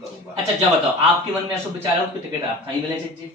करूंगा। अच्छा जब बताओ आपके मन में ऐसा विचार है कि टिकट आप कहीं मिले जी?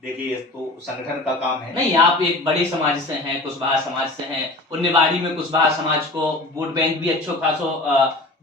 देखिए ये तो संगठन का काम है। नहीं, आप एक बड़े समाज से हैं, कुशवाहा समाज से हैं, और निवाड़ी में कुशवाहा समाज को वोट बैंक भी अच्छो खासो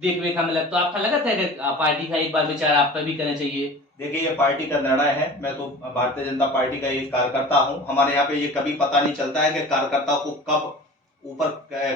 देख रेखा मिला, तो आपका लगा था कि पार्टी का एक बार विचार आप पर भी करना चाहिए? देखिए ये पार्टी का निर्णय है। मैं तो भारतीय जनता पार्टी का एक कार्यकर्ता हूँ। हमारे यहाँ पे ये कभी पता नहीं चलता है कि कार्यकर्ता को कब ऊपर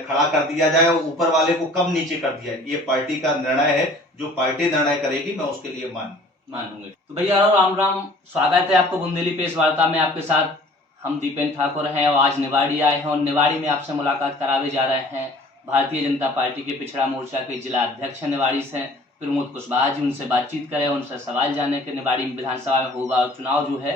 खड़ा कर दिया जाए और ऊपर वाले को कब नीचे कर दिया जाए। ये पार्टी का निर्णय है, जो पार्टी निर्णय करेगी मैं उसके लिए मानूंगे। तो भैया राम राम, स्वागत है आपको बुंदेली पे इस वार्ता में। आपके साथ हम दीपेन ठाकुर हैं और आज निवाड़ी आए हैं और निवाड़ी में आपसे मुलाकात करावे जा रहे हैं भारतीय जनता पार्टी के पिछड़ा मोर्चा के जिला अध्यक्ष निवाड़ी से प्रमोद कुशवाहा जी। उनसे बातचीत करें, उनसे सवाल जाने के निवाड़ी में विधानसभा में होगा चुनाव जो है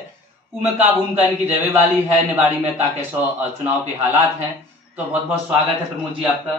उनमें का भूमिका इनकी रहने वाली है, निवाड़ी में का कैसो चुनाव के हालात हैं। तो बहुत बहुत स्वागत है प्रमोद जी आपका।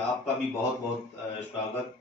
आपका भी बहुत बहुत स्वागत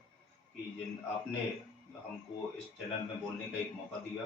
कि जिन आपने हमको इस चैनल में बोलने का एक मौका दिया।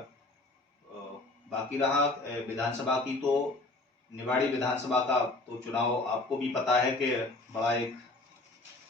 बाकी रहा विधानसभा की, तो निवाड़ी विधानसभा का तो चुनाव आपको भी पता है कि बड़ा एक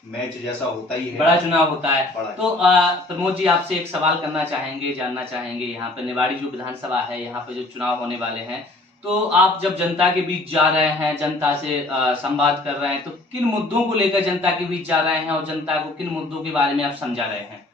मैच जैसा होता ही है, बड़ा चुनाव होता है। तो प्रमोद जी आपसे एक सवाल करना चाहेंगे, जानना चाहेंगे, यहाँ पे निवाड़ी जो विधानसभा है, यहाँ पे जो चुनाव होने वाले हैं, तो आप जब जनता के बीच जा रहे हैं, जनता से संवाद कर रहे हैं, तो किन मुद्दों को लेकर जनता के बीच जा रहे हैं और जनता को किन मुद्दों के बारे में आप समझा रहे हैं?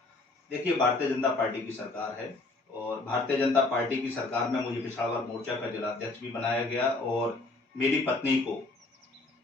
देखिए भारतीय जनता पार्टी की सरकार है और भारतीय जनता पार्टी की सरकार में मुझे पिछड़ा वर्ग मोर्चा का जिलाध्यक्ष भी बनाया गया और मेरी पत्नी को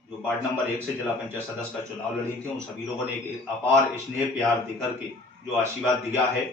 जो वार्ड नंबर 1 से जिला पंचायत सदस्य का चुनाव लड़ी थी, उन सभी लोगों ने एक अपार स्नेह प्यार देकर के जो आशीर्वाद दिया है।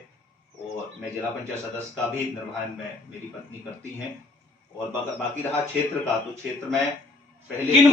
और मैं जिला पंचायत सदस्य का भी निर्वहन में मेरी पत्नी करती हैं। और बाकी रहा क्षेत्र का, तो क्षेत्र में पहले किन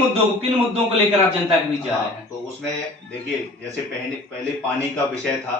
मुद्दों को लेकर आप जनता के बीच जा रहे हैं? तो उसमें देखिए जैसे पहले पानी का विषय था,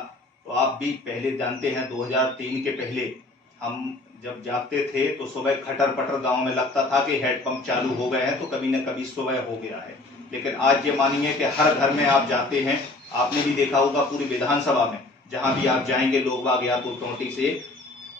तो आप भी पहले जानते हैं 2003 के पहले हम जब जागते थे तो सुबह खटर पटर गांव में लगता था कि हेडपंप चालू हो गए हैं, तो कभी न कभी सुबह हो गया है। लेकिन आज ये मानिए कि हर घर में आप जाते हैं, आपने भी देखा होगा पूरी विधानसभा में जहां भी आप जाएंगे लोग बाग या तो टोंटी से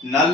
नल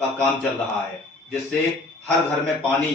का काम चल रहा है, जिससे हर घर में पानी,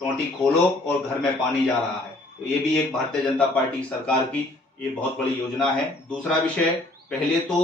टोंटी खोलो और घर में पानी जा रहा है। तो ये भी एक भारतीय जनता पार्टी सरकार की ये बहुत बड़ी योजना है। दूसरा विषय, पहले तो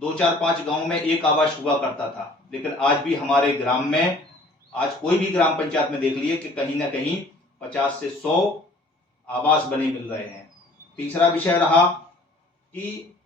2-4-5 गांव में एक आवास हुआ करता था, लेकिन आज भी हमारे ग्राम में, आज कोई भी ग्राम पंचायत में देख लिए कि कहीं ना कहीं 50 से 100 आवास बने मिल रहे हैं। तीसरा विषय रहा कि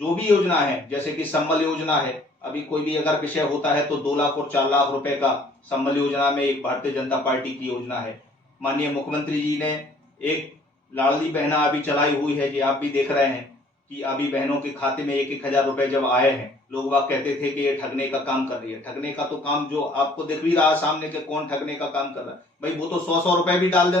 जो भी योजना है, जैसे कि संबल योजना है, अभी कोई भी अगर विषय होता है तो 2 लाख और 4 लाख रुपए का संबल योजना में एक भारतीय जनता पार्टी की योजना है। माननीय मुख्यमंत्री जी ने एक लाडली बहना अभी चलाई हुई है, जो आप भी देख रहे हैं कि अभी बहनों के खाते में 1-1 हजार रुपए जब आए हैं, लोग वाह कहते थे कि ये ठगने का काम कर रही है। ठगने का तो काम जो आपको दिख भी रहा सामने के कौन ठगने का काम कर रहा है, भाई वो तो 100-100 रुपए भी डाल दे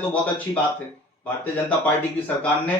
तो बहुत अच्छी बात है। भारतीय जनता पार्टी की सरकार ने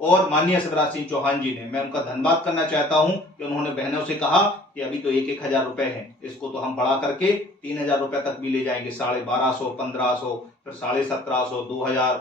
और माननीय शिवराज सिंह चौहान जी ने, मैं उनका धन्यवाद करना चाहता हूं कि उन्होंने बहनों से कहा कि अभी तो 1-1 हजार रुपए है, इसको तो हम बढ़ा करके 3,000 रुपए तक भी ले जाएंगे, 1250, 1500, फिर 1750, 2000,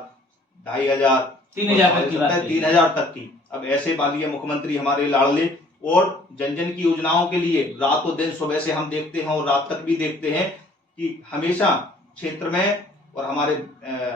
2500, 3,000 तक की। अब ऐसे माननीय मुख्यमंत्री हमारे लाडले और जन जन की योजनाओं के लिए रातों दिन सुबह से हम देखते हैं और रात तक भी देखते हैं कि हमेशा क्षेत्र में, और हमारे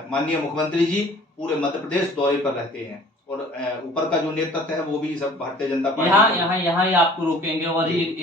माननीय मुख्यमंत्री जी पूरे मध्य प्रदेश दौरे पर रहते हैं और ऊपर का जो नेतृत्व है वो भी सब भारतीय जनता पार्टी। यहाँ ही आपको रोकेंगे। और ये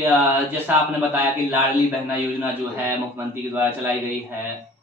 जैसा आपने बताया कि लाडली बहना योजना जो है मुख्यमंत्री के द्वारा चलाई गई है,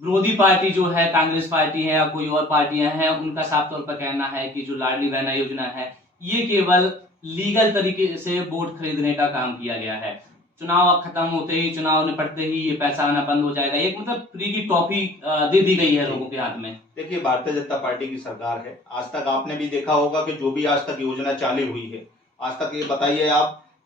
विरोधी पार्टी जो है कांग्रेस पार्टी है या कोई और पार्टियां हैं, उनका साफ तौर पर कहना है कि जो लाडली बहना योजना है ये केवल लीगल तरीके से वोट खरीदने का काम किया गया है। चुनाव खत्म होते ही, चुनाव निपटते ही ये पैसा आना बंद हो जाएगा। एक मतलब फ्री की टॉफी दे दी गई है लोगों के हाथ में। देखिए भारतीय जनता पार्टी की सरकार है, आज तक आपने भी देखा होगा कि जो भी आज तक योजना चालू हुई है, आज तक ये बताइए आप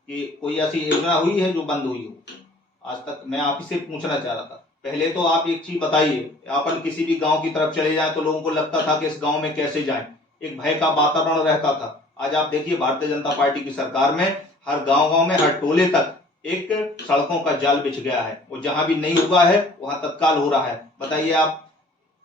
कि कोई ऐसी योजना हुई है जो बंद हुई हो? आज तक मैं आप ही से पूछना चाह रहा था। पहले तो आप एक चीज बताइए, अपन किसी भी गांव की तरफ चले जाएं तो लोगों को लगता था कि इस गांव में कैसे जाएं, एक भय का वातावरण रहता था। आज आप देखिए भारतीय जनता पार्टी की सरकार में हर गांव में, हर टोले तक एक सड़कों का जाल बिछ गया है, और जहां भी नहीं हुआ है वहां तत्काल हो रहा है। बताइए आप,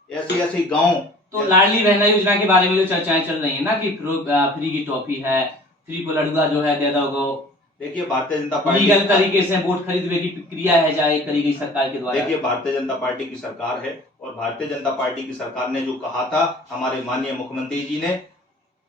ऐसी गांव। तो लाडली बहना योजना के बारे में जो चर्चाएं चल रही है ना कि फ्री की टॉफी है, फ्री को लड़ुआ जो है दे दोगो, देखिए भारतीय जनता पार्टी लीगल तरीके से वोट खरीदने की प्रक्रिया है जाए करी गई सरकार के द्वारा। देखिए भारतीय जनता पार्टी की सरकार है और भारतीय जनता पार्टी की सरकार ने जो कहा था, हमारे माननीय मुख्यमंत्री जी ने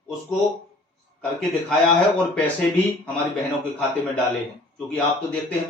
उसको करके दिखाया है और पैसे भी हमारी बहनों के खाते में डाले हैं। क्योंकि आप तो देखते हैं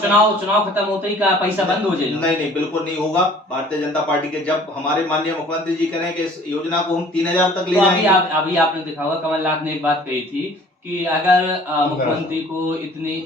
चुनाव खत्म होते ही का पैसा बंद हो जाएगा? नहीं नहीं, बिल्कुल नहीं होगा। भारतीय जनता पार्टी के जब हमारे माननीय मुख्यमंत्री जी कह रहे हैं कि इस योजना को हम 3000 तक ले तो जाएंगे। अभी आपने देखा होगा कमलनाथ ने एक बात कही थी कि अगर मुख्यमंत्री को इतनी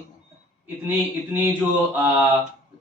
इतनी इतनी जो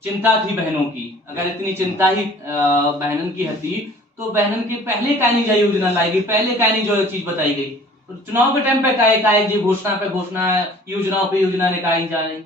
चिंता थी बहनों की, अगर इतनी चिंता ही बहनों की थी तो बहनों की पहले काहे जो योजना लाई गई, पहले काहे जो चीज बताई गई? तो चुनाव के टाइम पे काहे जी घोषणा पे घोषणा, योजनाओं पे योजना निकाली जा रही।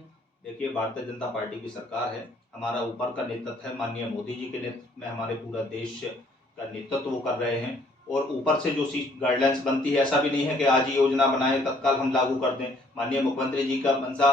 देखिए, भारतीय जनता पार्टी की सरकार है, हमारा ऊपर का नेतृत्व है, माननीय मोदी जी के नेतृत्व में हमारे पूरा देश का नेतृत्व वो कर रहे हैं। और ऊपर से जो गाइडलाइंस बनती है, ऐसा भी नहीं है कि आज ही योजना बनाए तत्काल हम लागू कर दें। माननीय मुख्यमंत्री जी का मंशा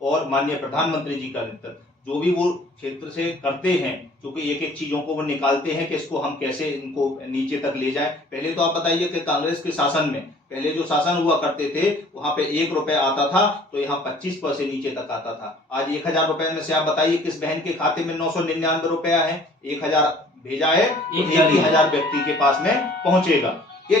और माननीय प्रधानमंत्री जी का नेतृत्व जो भी वो क्षेत्र से करते हैं, क्योंकि एक एक चीजों को वो निकालते हैं कि इसको हम कैसे इनको नीचे तक ले जाएं। पहले तो आप बताइए कि कांग्रेस के शासन में पहले जो शासन हुआ करते थे वहां पे 1 रुपया आता था तो यहाँ 25 पैसे नीचे तक आता था। आज 1000 रुपए में से आप बताइए किस बहन के खाते में 999 रुपया है? 1000 भेजा है तो 1000 व्यक्ति के पास में पहुंचेगा। ये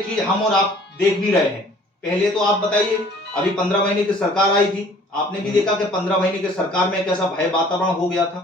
चीज हम और आप देख भी रहे हैं। पहले तो आप बताइए, अभी 15 महीने की सरकार आई थी, आपने भी देखा कि 15 महीने की सरकार में कैसा भय वातावरण हो गया था।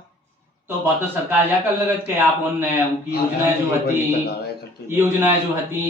तो बात तो सरकार जाकर लगत के आप उनकी योजनाएं जो हती, योजनाएं जो हती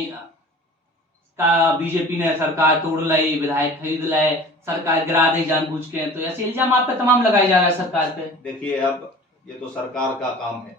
का बीजेपी ने सरकार तोड़ लाई, विधायक खरीद लाए, सरकार गिरा दी जानबूझ के, तो ऐसे इल्जाम आप पे तमाम लगाए जा रहा है सरकार पे। देखिए, अब ये तो सरकार का काम है,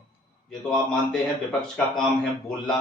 ये तो आप मानते हैं विपक्ष का काम है बोलना।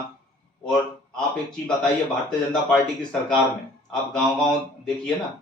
और आप एक चीज बताइए, भारतीय जनता पार्टी की सरकार में आप गांव-गांव देखिए ना,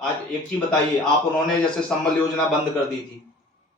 आज एक चीज बताइए, आप उन्होंने जैसे संबल योजना बंद कर दी थी,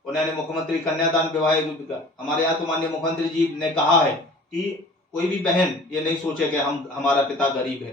उन्होंने मुख्यमंत्री कन्यादान विवाह योजना, हमारे यहाँ तो माननीय मुख्यमंत्री जी ने कहा है कि कोई भी बहन ये नहीं सोचे कि हमारा पिता गरीब है।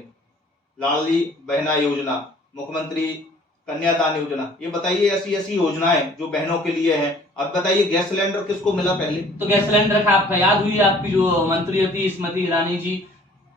लाडली बहना योजना, मुख्यमंत्री कन्यादान योजना, ये बताइए ऐसी ऐसी योजनाएं जो बहनों के लिए हैं। अब बताइए गैस सिलेंडर किसको मिला पहले? तो गैस सिलेंडर का आपका याद हुई आपकी जो मंत्री थी स्मृति ईरानी जी,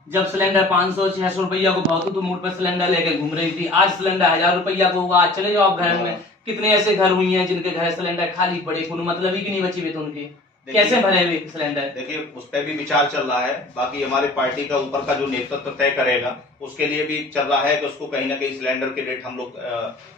जब सिलेंडर 500-600 रुपया को भाव तो मुंह पर सिलेंडर लेके घूम रही थी। आज सिलेंडर 1000 रुपया को हुआ। आज चले जाओ आप घर में, कितने ऐसे घर हुई हैं जिनके घर सिलेंडर खाली पड़े, कोई मतलब ही कि नहीं बची हुई, तो उनके कैसे भरे हुए सिलेंडर? देखिए, उस पर भी विचार चल रहा है। बाकी हमारे पार्टी का ऊपर का जो नेतृत्व तय करेगा उसके लिए भी चल रहा है कि उसको कहीं ना कहीं सिलेंडर के रेट हम लोग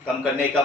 कम करने का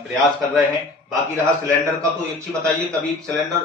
प्रयास कर रहे हैं। बाकी रहा सिलेंडर का, तो एक चीज बताइए, कभी सिलेंडर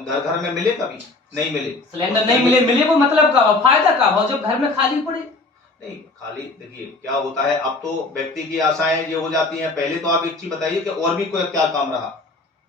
घर घर में मिले? कभी नहीं मिले। सिलेंडर नहीं मिले वो मतलब का फायदा का हो जब घर में खाली पड़े? नहीं, खाली देखिए क्या होता है, अब तो व्यक्ति की आशाएं ये हो जाती हैं। पहले तो आप एक चीज बताइए कि और भी कोई क्या काम रहा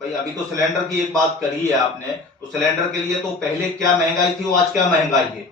भाई? अभी तो सिलेंडर की एक बात करी है आपने, तो सिलेंडर के लिए तो पहले क्या महंगाई थी, वो आज क्या महंगाई है?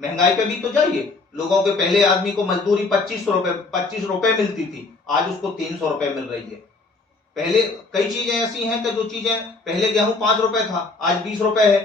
महंगाई पे भी तो जाइए। लोगों के पहले आदमी को मजदूरी 25 रुपए मिलती थी, आज उसको 300 रुपए मिल रही है। पहले कई चीजें ऐसी हैं कि जो चीजें पहले गेहूं 5 रुपए था, आज 20 रुपए है।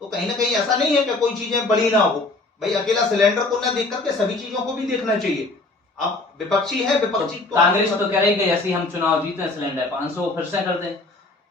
तो कहीं ना कहीं ऐसा नहीं है कि कोई चीजें बड़ी ना हो भाई। अकेला सिलेंडर को ना देख करके सभी चीजों को भी देखना चाहिए। अब विपक्षी है, विपक्षी तो कांग्रेस तो कह रही है कि ऐसे हम चुनाव जीते सिलेंडर 500 फिर से कर दें।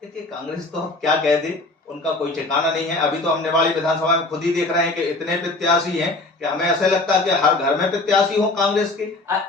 देखिए, कांग्रेस तो अब क्या कह दे, उनका कोई ठिकाना नहीं है। अभी तो हम निवाड़ी विधानसभा में खुद ही देख रहे हैं कि इतने प्रत्याशी हैं कि हमें ऐसा लगता है कि हर घर में प्रत्याशी हो कांग्रेस के।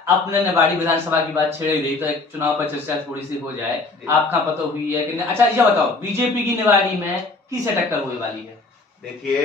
अपने निवाड़ी विधानसभा की बात छेड़ रही, तो एक चुनाव पर चर्चा थोड़ी सी हो जाए। आपका पता हुई है कि अच्छा ये बताओ, बीजेपी की निवाड़ी में किसे टक्कर होने वाली है? देखिए,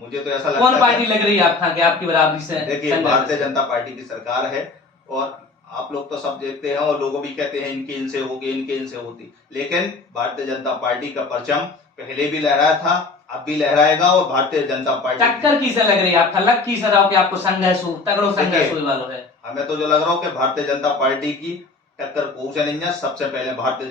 मुझे तो ऐसा लगता है, कौन पार्टी लग रही है आपकी बराबरी से? देखिए, भारतीय जनता पार्टी की सरकार है और आप लोग तो सब देखते हैं और लोगों भी कहते हैं इनके इनसे होगी, इनके इनसे होती। लेकिन भारतीय जनता पार्टी का परचम पहले भी लहराया था, अब भी लहराएगा। और भारतीय जनता पार्टी टक्कर किसे लग रही है? आपका लग किस रहा हो कि आपको संघर्ष हो, तगड़ो संघर्ष होने वाला है? हमें तो जो लग रहा हो कि भारतीय जनता पार्टी की टक्कर को नहीं है। सबसे पहले भारतीय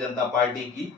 जनता पार्टी की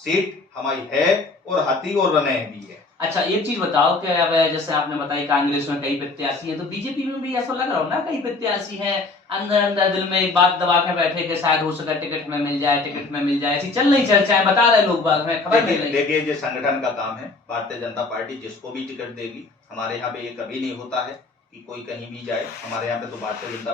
सीट हमारी है और हाथी और रने भी है। अच्छा, एक चीज बताओ कि अब जैसे आपने बताई कांग्रेस में कई प्रत्याशी हैं, तो बीजेपी में भी ऐसा लग रहा हो ना कई प्रत्याशी हैं, अंदर अंदर दिल में एक बात दबा के बैठे कि शायद हो सके टिकट में मिल जाए, ऐसी चल रही चर्चाएं, बता रहे लोग बात में, खबर मिल रही। देखिए, ये संगठन का काम है। भारतीय जनता पार्टी जिसको भी टिकट देगी, हमारे यहाँ पे ये कभी नहीं होता है कि कोई कहीं भी जाए। हमारे यहाँ पे तो भारतीय जनता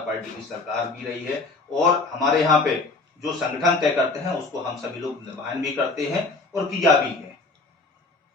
पार्टी की सरकार भी रही है और हमारे यहाँ पे जो संगठन तय करते हैं उसको हम सभी लोग निभान भी करते हैं और किया भी है।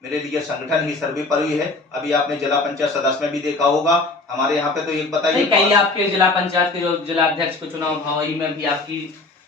मेरे लिए संगठन ही सर्वोपरि है। अभी आपने जिला पंचायत सदस्य में भी देखा होगा, हमारे यहाँ पे तो एक बताइए, कहीं आपके जिला पंचायत के जो जिला अध्यक्ष को चुनाव भाई में भी आपकी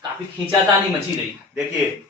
काफी खींचातानी मची रही। देखिए,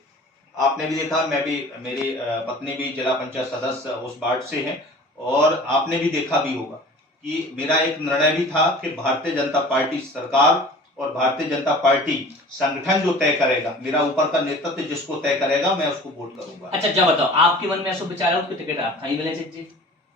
आपने भी देखा, मैं भी, मेरी पत्नी भी जिला पंचायत सदस्य उस वार्ड से है और आपने भी देखा भी होगा कि मेरा एक निर्णय भी था कि भारतीय जनता पार्टी सरकार और भारतीय जनता पार्टी संगठन जो तय करेगा, मेरा ऊपर का नेतृत्व जिसको तय करेगा, मैं उसको वोट करूंगा। अच्छा जब बताओ आपके मन में ऐसा विचार है उसकी टिकट आप खाई मिले जी?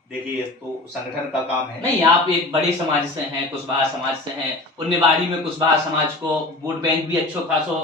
देखिए ये तो संगठन का काम है। नहीं, आप एक बड़े समाज से हैं, कुशवाहा समाज से हैं, और निवाड़ी में कुशवाहा समाज को वोट बैंक भी अच्छो खासो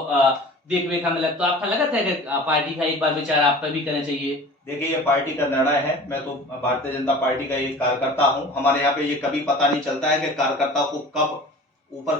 देख का मिला, तो आपका लगता है कि पार्टी का एक बार विचार आप पे भी करना चाहिए? देखिए ये पार्टी का निर्णय है, मैं तो भारतीय जनता पार्टी का एक कार्यकर्ता हूं। हमारे यहाँ पे ये कभी पता नहीं चलता है कि कार्यकर्ता को कब ऊपर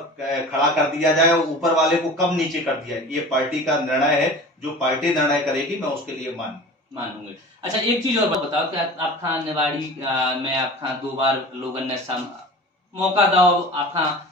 खड़ा कर दिया जाए और ऊपर वाले को कब नीचे कर दिया जाए। ये पार्टी का निर्णय है, जो पार्टी निर्णय करेगी मैं उसके लिए मानूंगे। अच्छा एक चीज और बताओ कि आपका निवाड़ी में आपका 2 बार लोगों ने मौका दो, आपका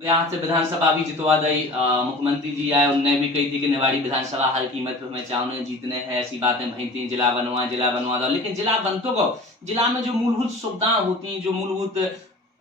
यहाँ से विधानसभा भी जितवा दी, मुख्यमंत्री जी आए, उनने भी कही थी कि निवाड़ी विधानसभा हर कीमत पे हमें चावने जीतने हैं, ऐसी बातें भई थी, जिला बनवा दो, लेकिन जिला बनतो को जिला में जो मूलभूत सुविधाएं होती, जो मूलभूत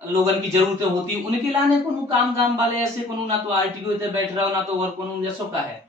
लोगन की जरूरतें होती, उनके लाने को काम वाले ऐसे को ना तो आरटीओ बैठ रहा हो, ना तो और को जैसो का है।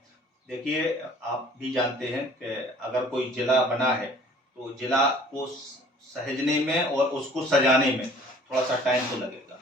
देखिए आप भी जानते हैं कि अगर कोई जिला बना है तो जिला को सहेजने में और उसको सजाने में थोड़ा सा टाइम तो लगेगा,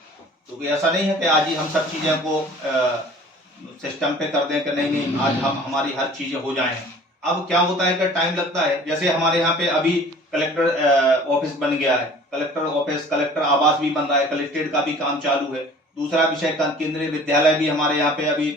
क्योंकि ऐसा नहीं है कि आज ही हम सब चीज़ें को सिस्टम पे कर दें कि नहीं आज हमारी हर चीज़ें हो जाएं। अब क्या होता है कि टाइम लगता है। जैसे हमारे यहाँ पे अभी कलेक्टर ऑफिस बन गया है, कलेक्टर ऑफिस, कलेक्टर आवास भी बन रहा है, कलेक्ट्रेट का भी काम चालू है। दूसरा विषय केंद्रीय विद्यालय भी हमारे यहाँ पे अभी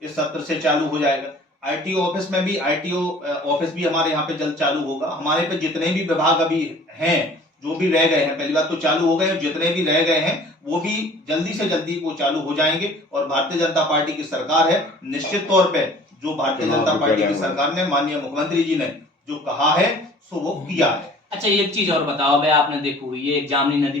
इस सत्र से चालू हो जाएगा। आईटीओ ऑफिस में भी ऑफिस भी हमारे यहाँ पे जल्द चालू होगा। हमारे पे जितने भी विभाग अभी हैं, जो भी रह गए हैं, पहली बात तो चालू हो गए, जितने भी रह गए हैं वो भी जल्दी से जल्दी वो चालू हो जाएंगे। और भारतीय जनता पार्टी की सरकार है, निश्चित तौर पे जो भारतीय जनता पार्टी की सरकार ने, माननीय मुख्यमंत्री जी ने जो कहा है सो वो किया है। अच्छा एक चीज और बताओ भाई, आपने देखो ये एक जामनी नदी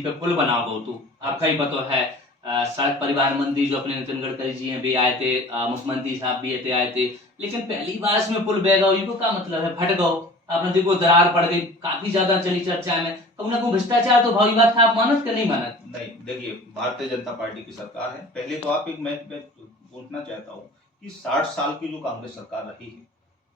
पे पुल बना हो, तो आपका ही पता है, सड़क परिवहन मंत्री जो अपने नितिन गडकरी जी हैं भी आए थे, मुख्यमंत्री साहब भी आए थे, लेकिन पहली बार इसमें पुल बह गया, इनको क्या मतलब है, फट गो, आपने देखो दरार पड़ गई, काफी ज्यादा चली चर्चा में, तो उन्हें को भ्रष्टाचार तो भावी बात आप मानत कि नहीं मानत? नहीं, देखिए भारतीय जनता पार्टी की सरकार है। पहले तो आप एक मैं पूछना चाहता हूँ कि 60 साल की जो कांग्रेस सरकार रही है,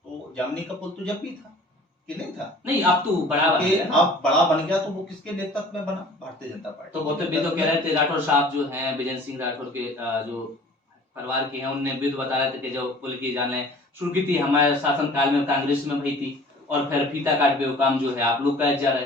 तो जामनी का पुल तो जब भी था कि नहीं था? नहीं, अब तो बड़ा बन गया। अब बड़ा बन गया, तो वो किसके नेतृत्व में बना? भारतीय जनता पार्टी। तो वो तो भी तो कह रहे थे, राठौर साहब जो हैं, विजय सिंह राठौर के जो परिवार के हैं, उनने भी तो बता रहे थे कि जो पुल की जाने शुरू की थी हमारे शासन काल में, कांग्रेस में भई थी, और फिर फीता काट पे वो काम जो है आप लोग का जा रहे।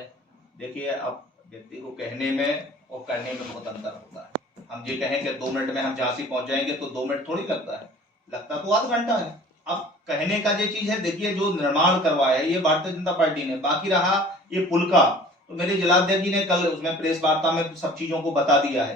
देखिए अब व्यक्ति को कहने में और करने में बहुत अंतर होता है। हम ये कहें कि 2 मिनट में हम झांसी पहुंच जाएंगे, तो 2 मिनट थोड़ी लगता है, लगता तो आधा घंटा है। अब कहने का ये चीज है, देखिए जो निर्माण करवाया है ये भारतीय जनता पार्टी ने। बाकी रहा ये पुल का, तो मेरे जिलाध्यक्ष जी ने कल उसमें प्रेस वार्ता में सब चीजों को बता दिया है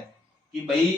कि भाई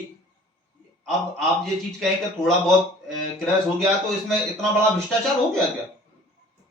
अब आप ये चीज कहें कि थोड़ा बहुत क्रैश हो गया, तो इसमें इतना बड़ा भ्रष्टाचार हो गया क्या?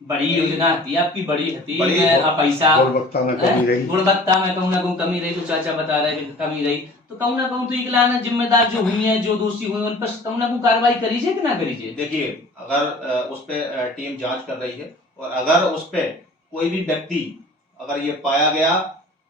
बड़ी योजना थी आपकी, बड़ी थी, पैसा गुणवत्ता में कमी रही, गुणवत्ता में कहूँ ना कहूँ कमी रही, तो चाचा बता रहे हैं कि कमी रही, तो कहूँ ना कहूँ तो इकलाना जिम्मेदार जो हुई है, जो दोषी हुए, उन पर कहूँ ना कहूँ कार्रवाई करीजिए कि ना करीजिए? देखिए अगर उस पर टीम जांच कर रही है, और अगर उस पर कोई भी व्यक्ति अगर ये पाया गया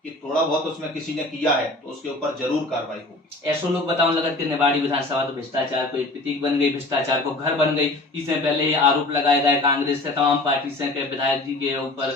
कि थोड़ा बहुत उसमें किसी ने किया है, तो उसके ऊपर जरूर कार्रवाई होगी। ऐसो लोग बताओ लगत कि निवाड़ी विधानसभा तो भ्रष्टाचार को एक प्रतीक बन गई, भ्रष्टाचार को घर बन गई। इससे पहले ये आरोप लगाए गए कांग्रेस से, तमाम पार्टी से, के विधायक जी के ऊपर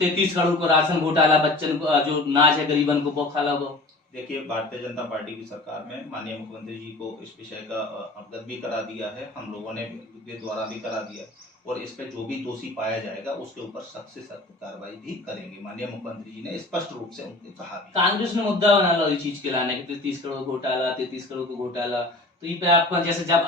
33 करोड़ को राशन घोटाला, बच्चन को जो नाच है गरीबन को वो खाला वो। देखिए भारतीय जनता पार्टी की सरकार में माननीय मुख्यमंत्री जी को इस विषय का अवगत भी करा दिया है, हम लोगों ने द्वारा भी करा दिया, और इस पे जो भी दोषी पाया जाएगा उसके ऊपर सख्त से सख्त कार्रवाई भी करेंगे। माननीय मुख्यमंत्री जी ने स्पष्ट रूप से उनके कहा भी। कांग्रेस ने मुद्दा बना लो इस चीज के लाने के, 33 करोड़ घोटाला, 33 करोड़ का घोटाला, तो ये पे आपका जैसे जब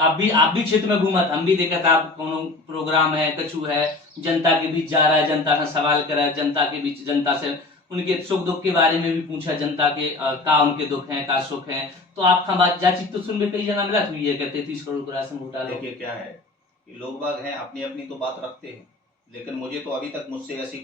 आप भी क्षेत्र में घूमत, हम भी देखा था, आप कोनो प्रोग्राम है, कछु है, जनता के बीच जा रहा है, जनता से सवाल करे, जनता के बीच जनता से उनके सुख दुख के बारे में भी पूछा, जनता के का उनके दुख हैं, का सुख हैं, तो आपका बात जाची तो सुन में कई जगह मिला हुई है कि 33 करोड़ का राशन घोटाला। देखिए क्या है, लोग बाग हैं, अपनी अपनी तो बात रखते हैं, लेकिन मुझे तो अभी तक मुझसे ऐसी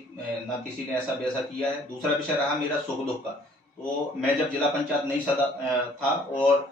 ना किसी ने ऐसा वैसा किया है। दूसरा विषय रहा मेरा सुख दुख का, तो मैं जब जिला पंचायत नहीं सदा था, और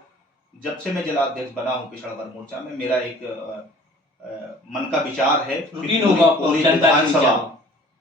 जब से मैं जिला अध्यक्ष बना हूँ पिछड़ा वर्ग मोर्चा में, मेरा एक मन का विचार है,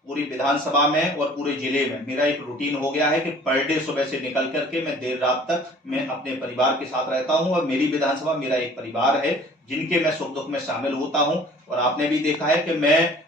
पूरी विधानसभा में और पूरे जिले में मेरा एक रूटीन हो गया है कि पर डे सुबह से निकल करके मैं देर रात तक मैं अपने परिवार के साथ रहता हूं, और मेरी विधानसभा मेरा एक परिवार है जिनके मैं सुख दुख में शामिल होता हूं। और आपने भी देखा है कि मैं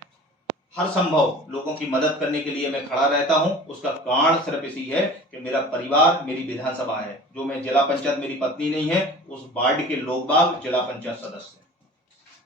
हर संभव लोगों की मदद करने के लिए मैं खड़ा रहता हूं। उसका कारण सिर्फ इसी है कि मेरा परिवार मेरी विधानसभा है। जो मैं जिला पंचायत, मेरी पत्नी नहीं है, उस वार्ड के लोग बाग जिला पंचायत सदस्य हैं।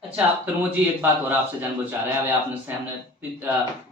अच्छा प्रमोद जी, एक बात और आपसे जानना चाह रहे हैं। अभी आपने से हमने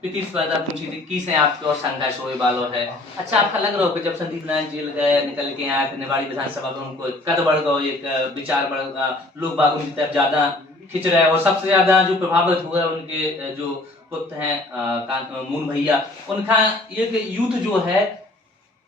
पिति स्पर्धा पूछी थी किस है आपके और संघर्ष हुए वालों है। अच्छा, आपका लग रहा हो कि जब संदीप नारायण जेल गए, निकल के आए थे निवाड़ी विधानसभा में, उनको कद बढ़ गए, एक विचार बढ़, लोग बाग उनकी तरफ ज्यादा खिंच रहे हैं, और सबसे ज्यादा जो प्रभावित हुए उनके जो पुत्र हैं मून भैया, उनका एक यूथ जो है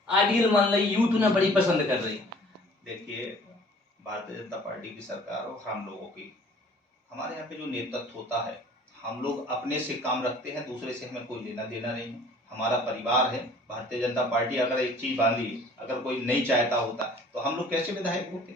आइडियल मान ली, यूथ उन्हें बड़ी पसंद कर रही। देखिए, भारतीय जनता पार्टी की सरकार और हम लोगों की, हमारे यहाँ पे जो नेतृत्व होता है, हम लोग अपने से काम रखते हैं, दूसरे से हमें कोई लेना देना नहीं है। हमारा परिवार है। भारतीय जनता पार्टी अगर एक चीज बांधी, अगर कोई नहीं चाहता होता तो हम लोग कैसे विधायक होते।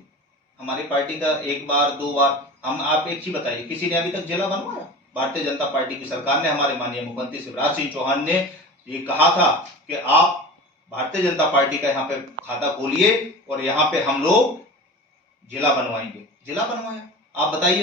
हमारी पार्टी का एक बार दो बार हम, आप एक चीज बताइए, किसी ने अभी तक जिला बनवाया? भारतीय जनता पार्टी की सरकार ने, हमारे माननीय मुख्यमंत्री शिवराज सिंह चौहान ने ये कहा था कि आप भारतीय जनता पार्टी का यहाँ पे खाता खोलिए और यहाँ पे हम लोग जिला बनवाएंगे। जिला बनवाया। आप बताइए,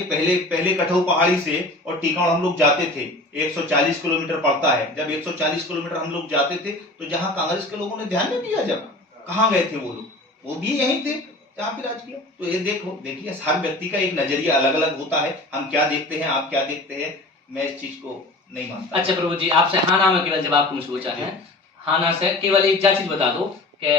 पहले कठऊ पहाड़ी से और टीकाण हम लोग जाते थे, 140 किलोमीटर पड़ता है। जब 140 किलोमीटर हम लोग जाते थे तो जहां कांग्रेस के लोगों ने ध्यान नहीं दिया, जब कहां गए थे वो लोग? वो भी यहीं थे जहां पे राज किया। तो ये देखिए, हर व्यक्ति का एक नजरिया अलग अलग होता है। हम क्या देखते हैं, आप क्या देखते हैं, मैं इस चीज को नहीं मानता। अच्छा प्रभु जी, आपसे हाँ ना में केवल जवाब पूछना चाहे हैं। हाँ ना से केवल एक चीज बता दो कि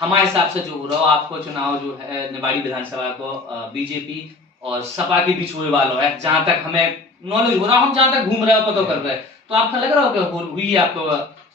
हमारे हिसाब से जो हो रहा हो, आपको चुनाव जो है निवाड़ी विधानसभा को बीजेपी और सपा के बीच हुए वालों है, जहां तक हमें नॉलेज हो रहा, हम जहां तक घूम रहे हो पता कर रहे हैं, तो आपका लग रहा हो कि हुई आपको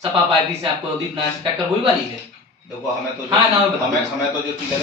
सपा पार्टी से आपको दीप नारायण से टक्कर हुई वाली है? देखो, हमें तो हाँ, जो चीज है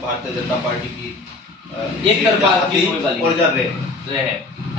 भारतीय जनता पार्टी की एक तरफा हुई वाली और जर रहे।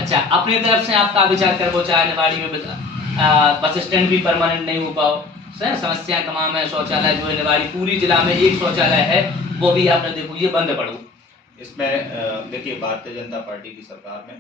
अच्छा, अपनी तरफ से आपका विचार कर वो चाहे निवाड़ी में बस स्टैंड भी परमानेंट नहीं हो पाओ, समस्याएं तमाम है, शौचालय जो है निवाड़ी पूरी जिला में एक शौचालय है, वो भी आपने देखो ये बंद पड़ो। इसमें देखिए, भारतीय जनता पार्टी की सरकार में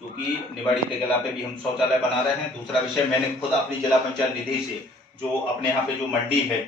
क्योंकि निवाड़ी तेगला पे भी हम शौचालय बना रहे हैं। दूसरा विषय, मैंने खुद अपनी जिला पंचायत निधि से जो अपने यहाँ पे जो मंडी है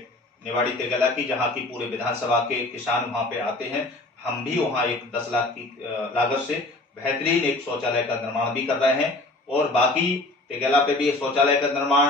निवाड़ी तेगला की, जहाँ की पूरे विधानसभा के किसान वहाँ पे आते हैं, हम भी वहाँ एक 10 लाख की लागत से बेहतरीन एक शौचालय का निर्माण भी कर रहे हैं। और बाकी तेगला पे भी एक शौचालय का निर्माण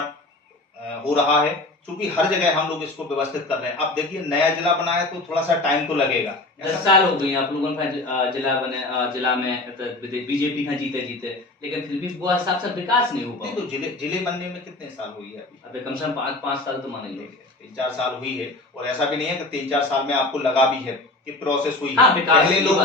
हो रहा है। क्योंकि हर जगह हम लोग इसको व्यवस्थित कर रहे हैं। अब देखिए, नया जिला बना है तो थोड़ा सा टाइम तो लगेगा। 10 साल हो गए आप लोगों का जिला बने, जिला में बीजेपी का जीते, लेकिन फिर भी वो हिसाब से विकास नहीं हो पाया। तो जिले बनने में कितने साल हुई है? अभी कम से कम 5 साल तो मान लो, 3-4 साल हुई है। और ऐसा भी नहीं है कि 3-4 साल में आपको लगा भी है कि प्रोसेस हुई हाँ, है। पहले लोग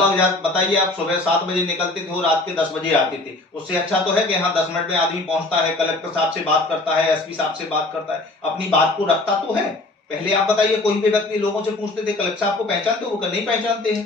बताइए, आप सुबह 7 बजे निकलते थे और रात के 10 बजे आते थे। उससे अच्छा तो है कि हाँ 10 मिनट में आदमी पहुंचता है, कलेक्टर साहब से बात करता है, एसपी साहब से बात करता है, अपनी बात को रखता तो है। पहले आप बताइए, कोई भी व्यक्ति लोगों से पूछते थे कलेक्टर साहब को पहचानते हो? वो नहीं पहचानते हैं।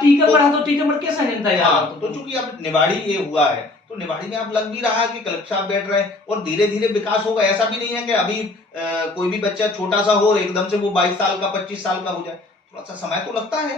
टीका कैसा तो चूंकि अब निवाड़ी ये हुआ है तो निवाड़ी में अब लग भी रहा है कि कलेक्टर साहब बैठ रहे हैं और धीरे धीरे विकास होगा। ऐसा भी नहीं है कि अभी कोई भी बच्चा छोटा सा हो और एकदम से वो 22 साल का 25 साल का हो जाए, थोड़ा सा समय तो लगता है।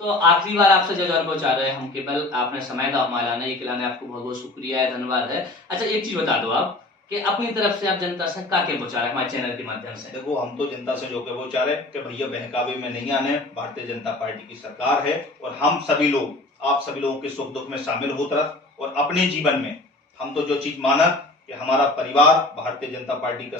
तो आखिरी बार आपसे जो जानना चाह रहे हैं हम, केवल आपने समय दा हमारे आने के लिए आपको बहुत बहुत शुक्रिया है, धन्यवाद है। अच्छा, एक चीज बता दो आप कि अपनी तरफ से आप जनता से क्या क्या पहुंचा रहे हैं हमारे चैनल के माध्यम से? देखो, हम तो जनता से जो के वो चाह रहे हैं कि भैया बहकावे में नहीं आने। भारतीय जनता पार्टी की सरकार है और हम सभी लोग, आप सभी लोगों के सुख दुख में शामिल हो तरफ, और अपने जीवन में हम तो जो चीज मानत कि हमारा परिवार भारतीय जनता पार्टी का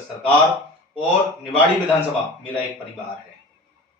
सरकार और निवाड़ी विधानसभा मेरा एक परिवार है,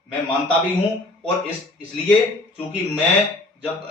मैं मानता भी हूं। और इसलिए क्योंकि मैं जब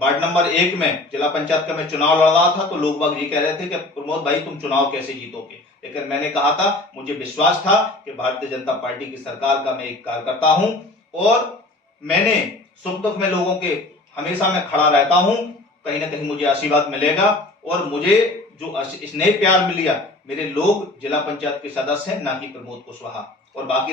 वार्ड नंबर 1 में जिला पंचायत का मैं चुनाव लड़ रहा था तो लोग बाग ये कह रहे थे कि प्रमोद भाई तुम चुनाव कैसे जीतोगे, लेकिन मैंने कहा था, मुझे विश्वास था कि भारतीय जनता पार्टी की सरकार का मैं एक कार्यकर्ता हूं और मैंने सुख दुख में लोगों के हमेशा मैं खड़ा रहता हूं। कहीं ना कहीं मुझे आशीर्वाद मिलेगा और मुझे जो स्नेह प्यार मिल गया, मेरे लोग जिला पंचायत के सदस्य हैं, ना कि प्रमोद कुशवाहा। और बाकी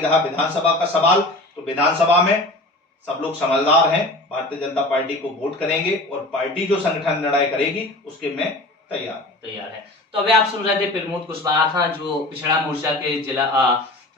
रहा विधानसभा का सवाल, तो विधानसभा में सब लोग समझदार हैं, भारतीय जनता पार्टी को वोट करेंगे और पार्टी जो संगठन निर्णय करेगी उसके मैं तैयार है। तो अभी आप सुन रहे थे प्रमोद कुशवाहा, जो पिछड़ा मोर्चा के जिला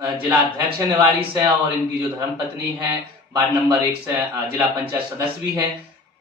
अध्यक्ष है निवाड़ी से, और इनकी जो धर्मपत्नी है वार्ड नंबर 1 से जिला पंचायत सदस्य भी है।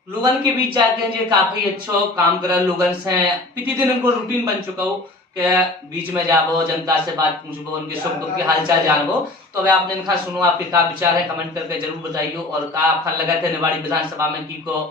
लोगन के बीच जाके जे काफी अच्छो काम कर लोगन से प्रतिदिन इनको रूटीन बन चुका हो के बीच में जाबो, जनता से बात पूछबो, उनके सुख दुख के हालचाल जानबो। तो अभी आपने इनका सुनो, आपके क्या विचार है कमेंट करके जरूर बताइए। और का आपका लगा थे निवाड़ी विधानसभा में की को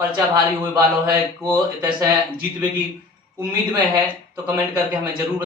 पर्चा भारी हुए वालों है को तैसे जीतवे की उम्मीद में है, तो कमेंट करके हमें जरूर